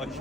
संसद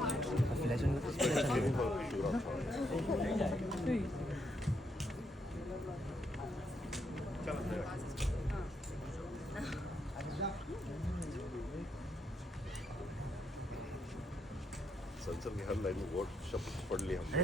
की हर लाइन में वोट शब्द पढ़ लिया हमने।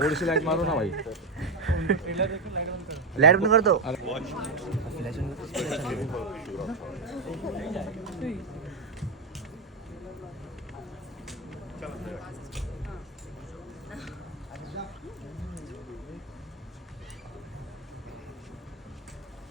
थोड़ी सी लाइट मारो ना भाई। लाइट बंद कर दो।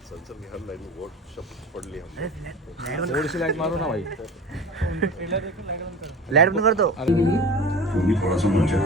संसद की हर लाइन में वोट शब्द पढ़ लिया हमने। थोड़ी सी लाइट मारो ना भाई। लाइट बंद कर दो। थोड़ा सा मुझे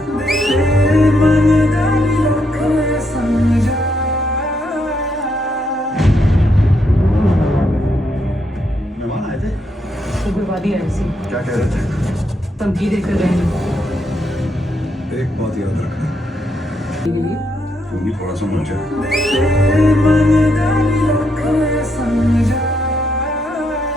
मेहमान आए थे। उग्रवादी आए थे। क्या कह रहे थे? धमकी देकर गए हैं। एक बात याद रखना, थोड़ा सा मुझे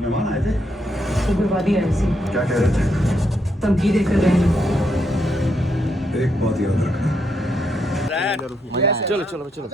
मेहमान आए थे। उग्रवादी आए थे। क्या कह रहे थे? धमकी देकर गए हैं। एक बात याद रखना, चलो चलो चलो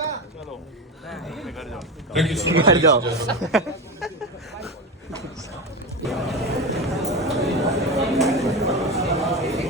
घर जाओ।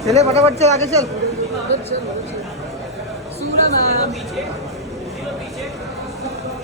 चले फटाफट चल, आगे चल।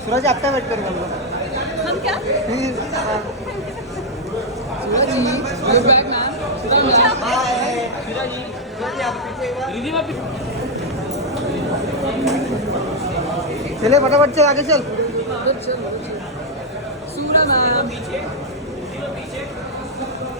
सूरज आपका वेट करेंगे हम लोग। हम क्या? चले फटाफट चल, आगे चल।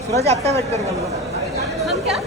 सूरज आपका वेट करेंगे हम लोग। हम क्या?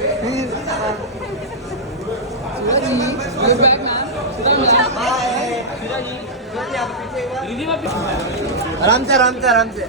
आराम से आराम से आराम से।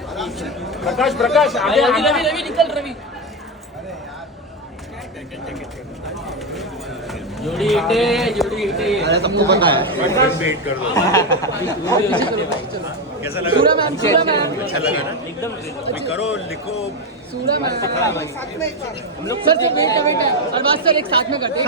प्रकाश प्रकाश आगे रवि रवि रवि निकल रवि। जोड़ी हिटे। अरे सबको पता है। वेट कर दो। कैसा लगा? सूरा मैम अच्छा लगा ना? एकदम अभी करो, लिखो। सूरा मैम सर से वेट है और बात सर एक साथ में करते हैं।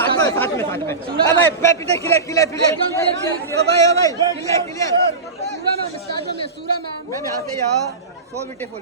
सूरज भाई पीछे क्लियर ओ भाई क्लियर। सूरा मैम स्टार्ट में सूरा मैम मैम यहाँ से जाओ। So beautiful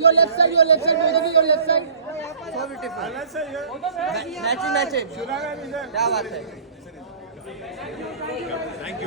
your left side both of your left side. So beautiful. Matching क्या बात है।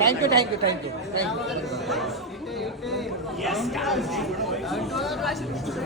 Thank you.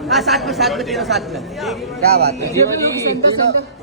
हाँ साथ में तीनों साथ में। क्या बात है।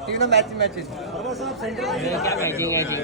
तीनों मैचिंग। क्या मैचिंग है जी?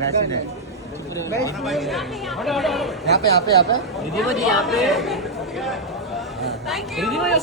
मैचिंग है। यहाँ पे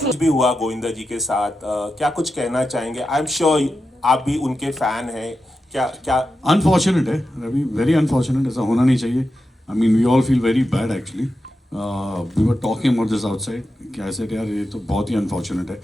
कुछ भी हुआ गोविंदा जी के साथ, क्या कुछ कहना चाहेंगे? आई एम श्योर आप भी उनके फैन हैं। क्या अनफॉर्चुनेट है रवि, वेरी अनफॉर्चुनेट। ऐसा होना नहीं चाहिए। I mean we all feel very bad actually. We were talking about this outside कि ऐसे यार ये तो बहुत ही अनफॉर्चुनेट है।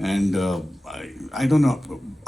एंड आई डोंट नो,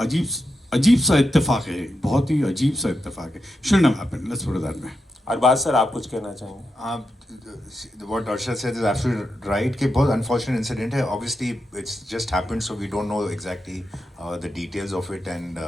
अजीब सा इत्तेफाक है, बहुत ही अजीब सा इत्तेफाक है। Shouldn't have happened, let's put it that way. Arbaaz sir आप कुछ कहना चाहेंगे? What Arshad said is absolutely right. कि बहुत unfortunate incident है. Obviously, it's just happened, so we don't know exactly the details of it, and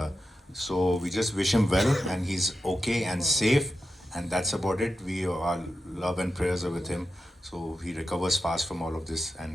so we just wish him well, and he's okay and safe, and that's about it. Our love and prayers are with him, so he recovers fast from all of this, and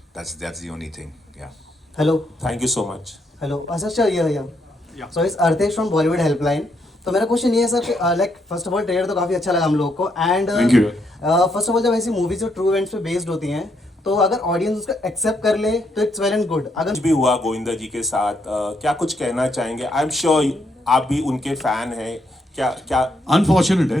that's the only thing. Yeah. Hello. Thank you so much. Hello. Sir, yeah. So it's Artesh from Bollywood Helpline. तो मेरा question ये है sir कि like first of all trailer तो काफी अच्छा लगा हम लोग को। एंड फर्स्ट ऑफ ऑल जब ऐसी मूवीज जो ट्रू इवेंट्स पे बेस्ड होती हैं तो अगर ऑडियंस उसको एक्सेप्ट कर ले तो इट्स वेल एंड गुड। अगर कुछ भी हुआ गोविंदा जी के साथ, क्या कुछ कहना चाहेंगे? आई एम श्योर आप भी उनके फैन हैं। क्या अनफॉर्चुनेट है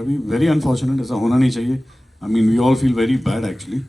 रवि, वेरी अनफॉर्चुनेट। ऐसा होना नहीं चाहिए। I mean we all feel very bad actually.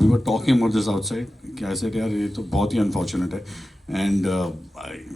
We were talking about this outside कि ऐसे यार ये तो बहुत ही अनफॉर्चुनेट है। एंड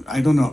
आई डोंट नो,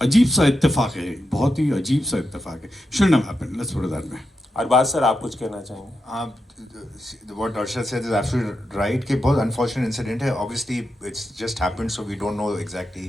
अजीब सा इत्तेफाक है, बहुत ही अजीब सा इत्तेफाक है। Shouldn't have happened, let's put it that way. Arbaaz sir आप कुछ कहना चाहेंगे? What Arshad said is absolutely right. कि बहुत unfortunate incident है. Obviously, it's just happened, so we don't know exactly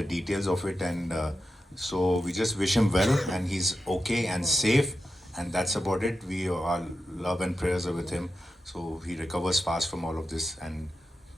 the details of it, and so we just wish him well, and he's okay and safe, and that's about it. Our love and prayers are with him, so he recovers fast from all of this, and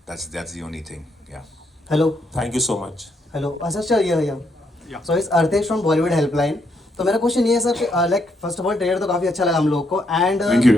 that's the only thing. Yeah. Hello thank you so much. Hello अच्छा sir ये सो इस अर्थेश from Bollywood helpline. तो मेरा question ये है sir कि like first of all trailer तो काफी अच्छा लगा हम लोग को and Thank you.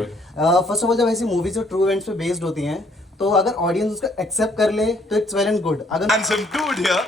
First of all जब ऐसी मूवीज जो ट्रू इवेंट्स पे बेस्ड होती हैं तो अगर ऑडियंस उसका एक्सेप्ट कर ले तो इट्स वेल एंड गुड. अगर Handsome dude here,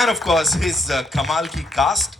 and of course his Kamal ki cast,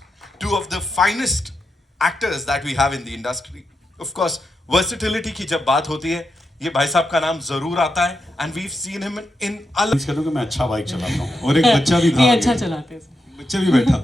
two of the finest actors that we have in the industry. Of course, versatility की जब बात होती है, ये भाई साहब का नाम जरूर आता है, and we've seen him in इसका तो कि मैं अच्छा बाइक चलाता हूँ और एक बच्चा भी था. ये अच्छा चलाते हैं. बच्चा भी बैठा.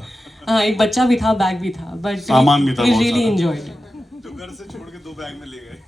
हाँ, एक बच्चा भी था, बैग भी था, बट सामान भी था वी बहुत रियली सारा. Enjoyed it. तो घर से छोड़ के 2 बैग में ले गए.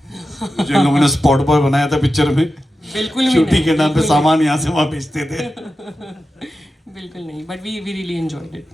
जो इन लोगों ने स्पॉट बॉय बनाया था पिक्चर में, बिल्कुल भी शूटिंग के नहीं, नाम पे बिल्कुल सामान यहाँ से वहाँ भेजते थे. नहीं. बिल्कुल नहीं, but we really enjoyed it.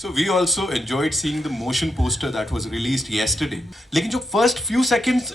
So we also enjoyed seeing the motion poster that was released yesterday. लेकिन जो first few seconds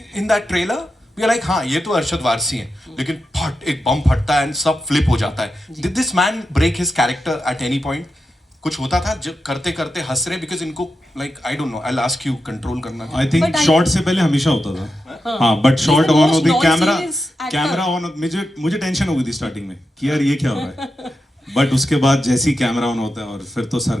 in that trailer, we are like, हाँ ये तो अरशद वारसी हैं. लेकिन फट एक बम फटता है and सब flip हो जाता है. Did this man break his character at any point? कुछ होता था जब करते करते हंस रहे because इनको like I don't know. I'll ask you control करना. I think शॉट से पहले हमेशा होता था. हाँ, बट शॉट ऑन होती कैमरा ऑन. मुझे टेंशन हो गई थी स्टार्टिंग में कि यार ये क्या हो रहा है. बट उसके बाद जैसे ही कैमरा ऑन होता है और फिर तो सर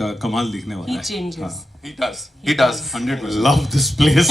का कमाल दिखने वाला ही है. Changes. He does. 100%. Love this place.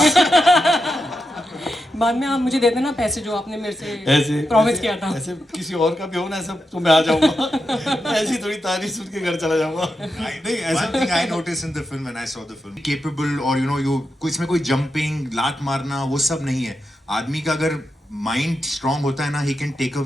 बाद में आप मुझे दे देना पैसे जो आपने मेरे से ऐसे प्रॉमिस किया था. ऐसे किसी और का भी हो ना ऐसा तो मैं आ जाऊंगा. ऐसी थोड़ी तारीफ सुन के घर चला जाऊंगा. One thing I noticed in the film when I saw the film, capable or इसमें कोई jumping, लात मारना वो सब नहीं है. आदमी का अगर mind strong होता है ना, he can take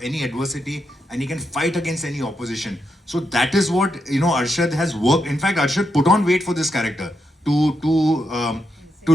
any adversity and he can fight against any opposition. So that is what Arshad has worked. In fact, Arshad put on weight for this character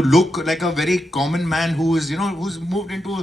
to look like a very common man who's moved into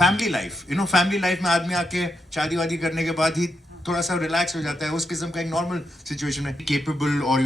family life. Family life में आदमी आके शादी वादी करने के बाद ही थोड़ा सा रिलैक्स हो जाता है. उस किस्म का एक नॉर्मल सिचुएशन में केपेबल और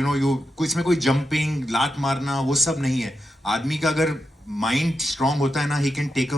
इसमें कोई जंपिंग, लात मारना वो सब नहीं है. आदमी का अगर माइंड स्ट्रांग होता है ना, he can take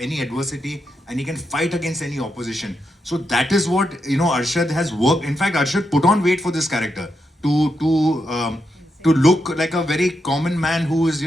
any adversity and he can fight against any opposition. So that is what Arshad has worked. In fact, Arshad put on weight for this character to look like a very common man who's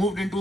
moved into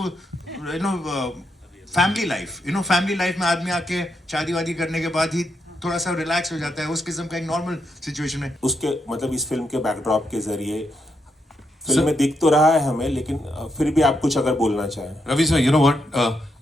family life. Family life में आदमी आके शादी वादी करने के बाद ही थोड़ा सा रिलैक्स हो जाता है. उस किस्म का एक नॉर्मल सिचुएशन में उसके मतलब इस फिल्म के बैकड्रॉप के जरिए फिल्म में दिख तो रहा है हमें, लेकिन फिर भी आप कुछ अगर बोलना चाहें. Ravi sir, you know what?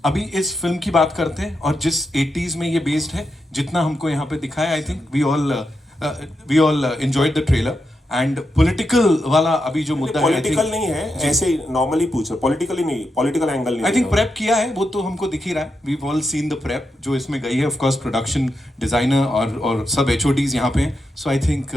अभी इस फिल्म की बात करते हैं और जिस 80s में ये बेस्ड है, जितना हमको यहाँ पे दिखाया, I think we all enjoyed the trailer. And political वाला अभी जो मुद्दा है, पॉलिटिकल नहीं है, ऐसे नॉर्मली पूछ रहे. पॉलिटिकली नहीं, पॉलिटिकल एंगल नहीं. आई थिंक प्रेप किया है वो तो हमको दिख ही रहा है. We all seen the prep जो इसमें गई है. ऑफ कोर्स प्रोडक्शन डिजाइनर और सब HODs यहाँ पे. So I think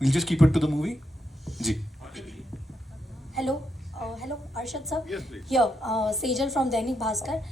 we'll just keep it to the movie. जी. Hello, Arshad sir. Yes, please. Here, Sejal from Dainik Bhaskar.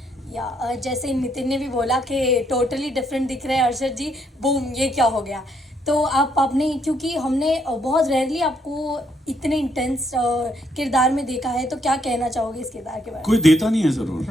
जैसे नितिन ने भी बोला कि टोटली डिफरेंट दिख रहे हैं अरशद जी. बूम, ये क्या हो गया. तो आप आपने, क्योंकि हमने बहुत रेयरली आपको इतने इंटेंस किरदार में देखा है, तो क्या कहना चाहोगे इस किरदार के बारे में? कोई देता नहीं है जरूर.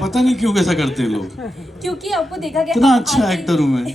पता नहीं क्यों कैसा करते हैं लोग. क्योंकि आपको देखा गया इतना अच्छा एक्टर हूँ मैं.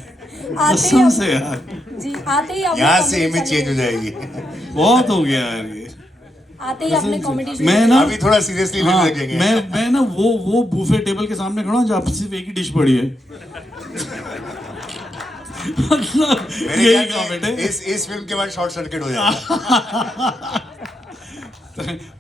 कसम से यार. जी, आते ही यहाँ से इमेज चेंज हो जाएगी. बहुत हो गया यार ये. आते ही आपने कॉमेडी मैं ना अभी थोड़ा सीरियसली लेने लगेंगे. मैं ना वो बूफे टेबल के सामने खड़ा हूँ जहाँ सिर्फ एक ही डिश पड़ी है. मतलब यही कमेंट है. इस फिल्म के बाद शॉर्ट सर्किट हो जाएगा.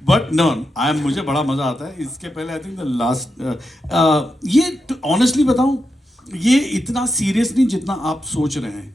बट नो, मुझे बड़ा मजा आता है. इसके पहले आई थिंक द लास्ट ये ऑनेस्टली बताऊं, ये इतना सीरियस नहीं जितना आप सोच रहे हैं.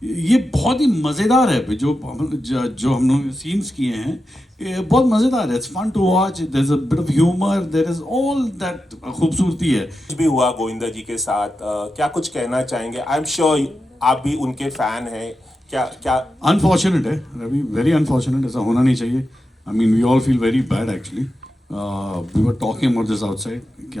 ये बहुत ही मज़ेदार है. जो हम लोग सीन्स किए हैं ये बहुत मज़ेदार है. It's fun to watch. There is a bit of humour, there is all that खूबसूरती है. कुछ भी हुआ गोविंदा जी के साथ, क्या कुछ कहना चाहेंगे? आई एम श्योर आप भी उनके फैन हैं. क्या अनफॉर्चुनेट है रवि, वेरी अनफॉर्चुनेट. ऐसा होना नहीं चाहिए. I mean we all feel very bad actually. We were talking about this outside कि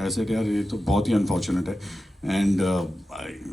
ऐसे यार ये तो बहुत ही अनफॉर्चुनेट है. एंड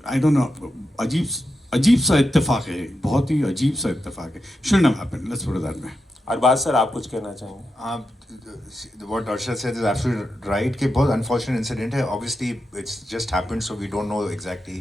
आई डोंट नो, अजीब सा इत्तेफाक है. बहुत ही अजीब सा इत्तेफाक है. Shouldn't have happened. Let's put it that way. Arbaaz sir, आप कुछ कहना चाहेंगे? What Arshad said is absolutely right. कि बहुत unfortunate incident है. Obviously, it's just happened, so we don't know exactly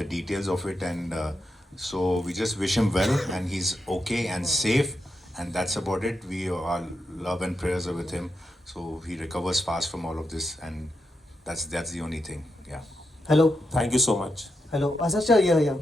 the details of it, and so we just wish him well, and he's okay and safe, and that's about it. Our love and prayers are with him, so he recovers fast from all of this, and that's the only thing. Yeah. Hello. Thank you so much. Hello sir sir ये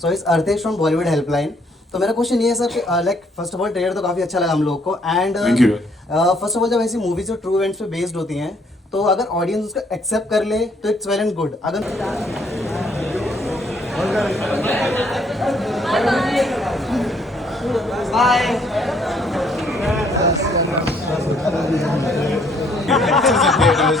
सो इस अर्थेश from Bollywood helpline. तो मेरा question ये है sir कि like first of all trailer तो काफ़ी अच्छा लगा हम लोग को एंड फर्स्ट ऑफ ऑल जब ऐसी मूवीज जो ट्रू इवेंट्स पे बेस्ड होती हैं तो अगर ऑडियंस उसको एक्सेप्ट कर ले तो इट्स वेल एंड गुड. अगर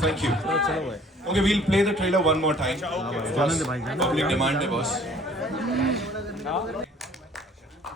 Thank you. Okay, we'll play the trailer one more time. Public demand है boss.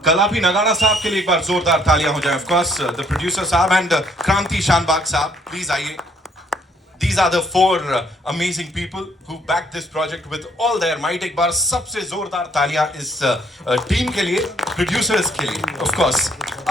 कलापी नगाड़ा साहब के लिए एक बार जोरदार तालियां हो जाएं. Of course, the producer साहब and क्रांति शानबाग साहब, please आइए. These are the four amazing people who backed this project with all their might. एक बार सबसे जोरदार तालियां इस टीम के लिए, producers के लिए. Of course.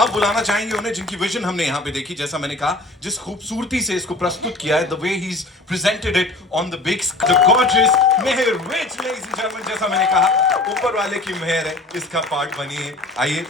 अब बुलाना चाहेंगे उन्हें जिनकी विजन हमने यहाँ पे देखी. जैसा मैंने कहा, जिस खूबसूरती से इसको प्रस्तुत किया है, the way he's presented it on the big screen, the gorgeous Mehar which, ladies and gentlemen, जैसा मैंने कहा, ऊपर वाले की मेहर है, इसका पार्ट बनी है. आइए,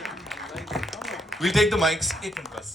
we'll take the mics. एक मिनट बस.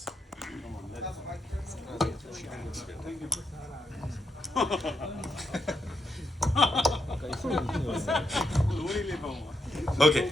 Okay,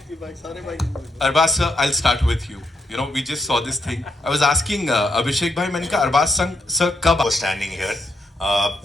Arbaz sir, I'll start with you. You know, we just saw this thing. I was asking Abhishek bhai, मैंने कहा Arbaz sir कब was standing here.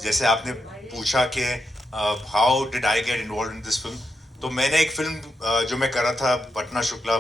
जैसे आपने पूछा कि how did I get involved in this film? तो मैंने एक फिल्म जो मैं कर रहा था पटना शुक्ला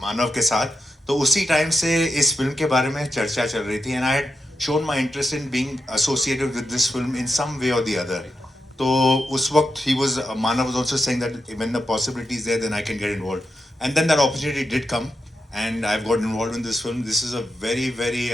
मानव के साथ, तो उसी टाइम से इस फिल्म के बारे में चर्चा चल रही थी, and I had shown my interest in being associated with this film in some way or the other. तो उस वक्त Manav was also saying that when the possibility is there, then I can get involved. And then that opportunity did come, and I've got involved in this film. This is a very, very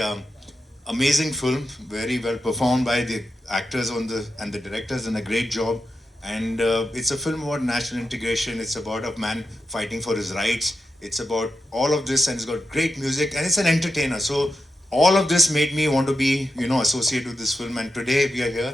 amazing film, very well performed by the actors and the directors, done a great job. And it's a film about national integration. It's about a man fighting for his rights. It's about all of this, and it's got great music, and it's an entertainer. So all of this made me want to be, associated with this film. And today we are here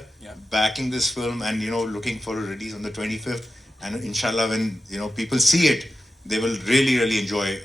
backing this film and, looking for a release on the 25th. And inshallah, when, people see it, they will really, really enjoy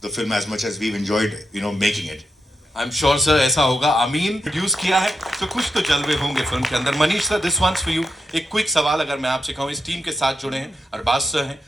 the film as much as we've enjoyed, making it. I'm sure sir ऐसा होगा. अमीन produce किया है, तो कुछ तो जलवे होंगे film के अंदर. Manish sir, this one's for you. एक क्विक सवाल अगर मैं आपसे कहूँ, इस टीम के साथ जुड़े हैं, अरबाज सर हैं,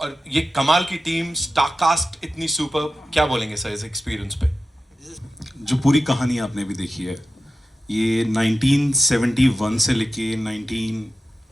और ये कमाल की टीम, स्टार कास्ट इतनी सुपर, क्या बोलेंगे सर इस एक्सपीरियंस पे? जो पूरी कहानी आपने भी देखी है, ये 1971 से लेके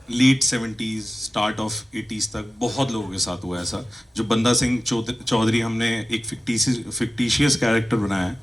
late 70s start of 80s तक बहुत लोगों के साथ हुआ है ऐसा. जो बंदा सिंह चौधरी हमने एक फिक्टिशियस कैरेक्टर बनाया है,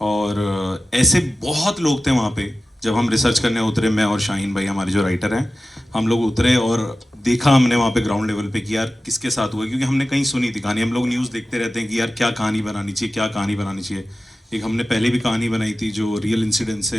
और ऐसे बहुत लोग थे वहाँ पे. जब हम रिसर्च करने उतरे, मैं और शाहीन भाई हमारे जो राइटर हैं, हम लोग उतरे और देखा हमने वहाँ पे ग्राउंड लेवल पे कि यार किसके साथ हुआ, क्योंकि हमने कहीं सुनी थी कहानी. हम लोग न्यूज़ देखते रहते हैं कि यार क्या कहानी बनानी चाहिए. एक हमने पहले भी कहानी बनाई थी जो रियल इंसिडेंट से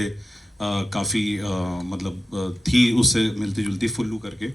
काफ़ी मतलब थी, उससे मिलती जुलती, फुल्लू करके.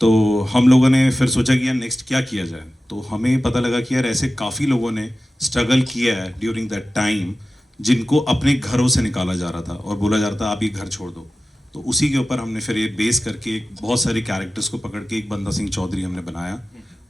तो हम लोगों ने फिर सोचा कि यार नेक्स्ट क्या किया जाए. तो हमें पता लगा कि यार ऐसे काफ़ी लोगों ने स्ट्रगल किया है ड्यूरिंग दैट टाइम, जिनको अपने घरों से निकाला जा रहा था और बोला जा रहा था आप ये घर छोड़ दो. तो उसी के ऊपर हमने फिर ये बेस करके बहुत सारे कैरेक्टर्स को पकड़ के एक बंदा सिंह चौधरी हमने बनाया,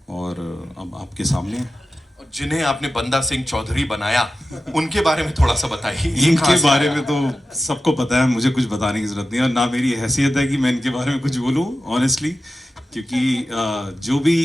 और अब आपके सामने है. जिन्हें आपने बंदा सिंह चौधरी बनाया, उनके बारे में थोड़ा सा बताइए. इनके बारे में तो सबको पता है, मुझे कुछ बताने की जरूरत नहीं है, और ना मेरी हैसियत है कि मैं इनके बारे में कुछ बोलूं ऑनेस्टली, क्योंकि जो भी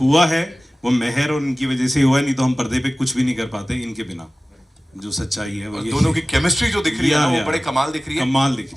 हुआ है वो मेहर और उनकी वजह से हुआ है. नहीं तो हम पर्दे पे कुछ भी नहीं कर पाते इनके बिना. जो सच्चाई है वो दोनों की केमिस्ट्री जो दिख रही है वो बड़े कमाल दिख रही है.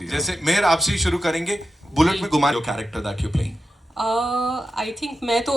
जैसे मेहर, आपसे ही शुरू करेंगे. बुलेट में Gumaan character that you playing. I think मैं तो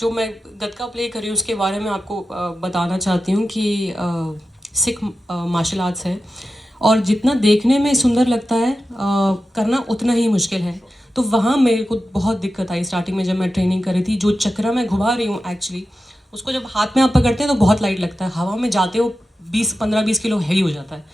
जो मैं गतका प्ले कर रही हूँ उसके बारे में आपको बताना चाहती हूँ कि सिख मार्शल आर्ट्स है, और जितना देखने में सुंदर लगता है करना उतना ही मुश्किल है. तो वहाँ मेरे को बहुत दिक्कत आई स्टार्टिंग में जब मैं ट्रेनिंग कर रही थी. जो चक्रा मैं घुमा रही हूँ एक्चुअली, उसको जब हाथ में आप पकड़ते हैं तो बहुत लाइट लगता है, हवा में जाते हो 15-20 किलो हैवी हो जाता है.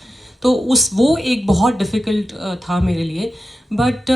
तो वो एक बहुत डिफ़िकल्ट था मेरे लिए. बट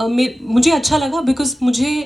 मुझे अच्छा लगा बिकॉज मुझे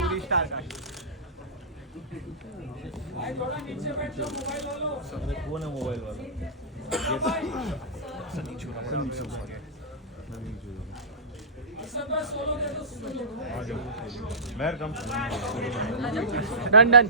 डन डन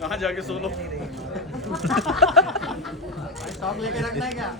कहाँ जाके सो लो स्टॉक लेके रखना है क्या?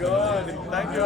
गॉड थैंक यू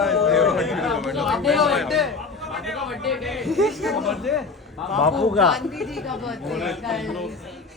बापू का गांधी जी का बर्थडे कल।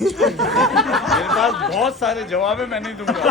मेरे पास बहुत सारे जवाब है, मैं नहीं दूंगा।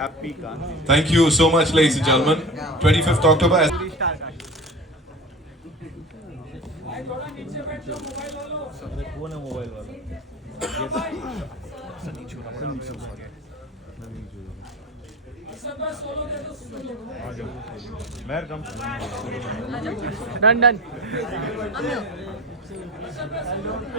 Happy Gandhi. Thank you so much, ladies and gentlemen. 25th October. कौन है मोबाइल वाला? डन डन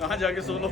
कहाँ जाके सो लो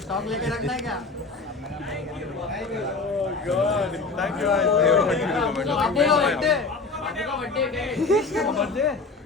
स्टॉक लेके रखना है क्या? गॉड थैंक यू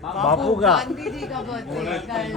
बापू का गांधी जी का बर्थडे कल।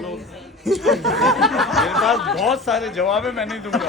मेरे पास बहुत सारे जवाब है, मैं नहीं दूंगा।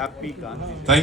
हैप्पी गांधी। Thank you.